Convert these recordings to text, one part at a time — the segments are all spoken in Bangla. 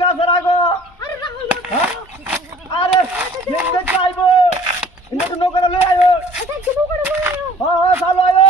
গাছের আগো আরে দেখতে চাইবো কিন্তু নৌকাটা লই আয়ো হ্যাঁ চালো আয়ো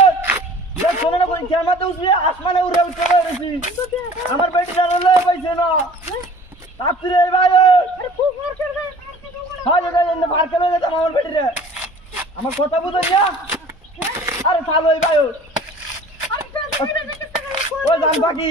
দেখ শোনো না কই ক্যামেরাতে উঠে আসমানে উড়ে উঠতে পেরেছি আমার বেটি জানো লই পাইছে না রাত্রে এই ভাই হ্যাঁ যেটা ভার কেন যেতাম আমার বেটি রে আমার কথা বুঝো না আরে চালো এই ভাই ওই গান বাকি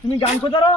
তুমি গান কোথাও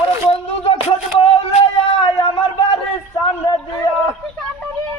ওরে বন্ধু যখন বলে যায় আমার বাড়ির সামনে দিয়া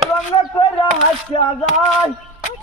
রঙ করে হাসিয়া যায়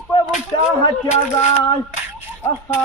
বুকটা হাসিয়া যায় আহা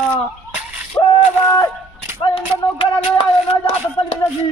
ও ভাই ভাই এমন নৌকাটা লই আয় না যা তো চলে যাচ্ছি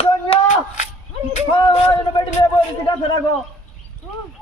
সোনিয়া ও এটা বেটি লে বলি ঠিক আছে রাখো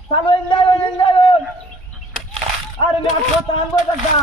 চালো এন্দায় আরে আমি আর কথা আনবো একটা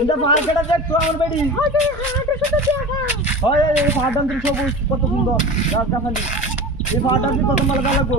এটা মার্কেটে দেখছো আমার বেটি হয় এই ফাটান্ত্র সবুজ কত সুন্দর রাস্তা খালি এই ফাটান্ত্র কত ভালো লাগবো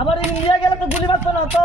আবার ইন্ডিয়া গেলে তো গুলি মারতো না তো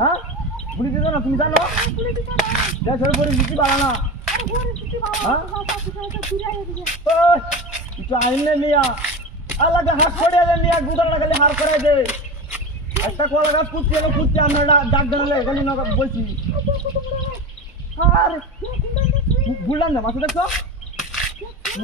হ্যাঁ গুলি দিত না তুমি জানো দেশের পরিস্থিতি ভালো না হ্যাঁ একটু আইন নে মিয়া আলাদা হাত ছড়িয়ে দে মিয়া গুদারটা খালি হার করে দে একটা কলা গাছ কুচি আমরা ডাক জানালে খালি না বলছি আর ভুললাম না মাছ দেখছো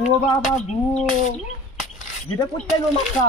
ও বাবা গু যেটা করতে গো মাথা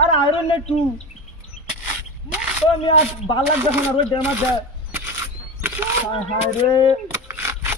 আর আয়রন নেই টু তো আমি আর ভাল লাগবে না রোজ আমার যায় হায় রে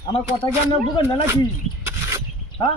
আমার কথা কি আপনার বুঝেন না নাকি হ্যাঁ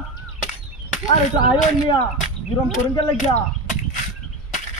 আর একটু আয়রন নিয়া গরম করুন কে লাগিয়া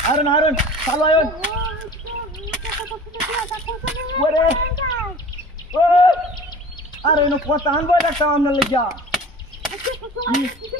আয়রন চালো আয়রন ওরে ও আরে এনো কথা আনবো একটা আপনার লাগিয়া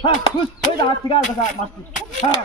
হ্যাঁ ওই হাত থেকে আর কথা মাছটি হ্যাঁ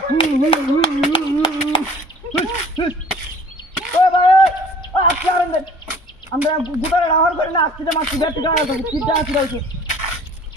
ও ভাই আজকে আরেন দেন আমরা গুদারে রাহার করি না আজকে মাছটি বেট থেকে আর কিটা আছে রয়েছে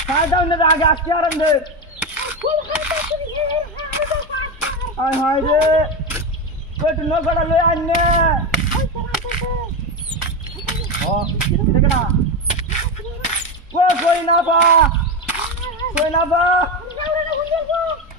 সাইডটা উন্নে আগে আজকে আরেন দেন আয় হায় রে পেট নগড়া লই আননে ও কিটা কেনা ও কই না বা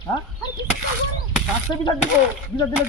হ্যাঁ রাস্তা বিচার দিব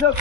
যোগ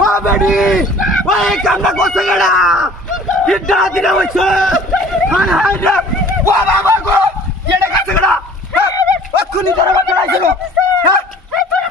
ও বেডি ওই কামনা করছে গেড়া কিডা দিনা হইছে হান হাই রে ও বাবা গো কেডা কাছে গেড়া ও খুনি ধরে বাচ্চা আইছিল হ্যাঁ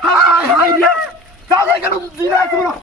হাই হাই রে কাজ কেন দিনা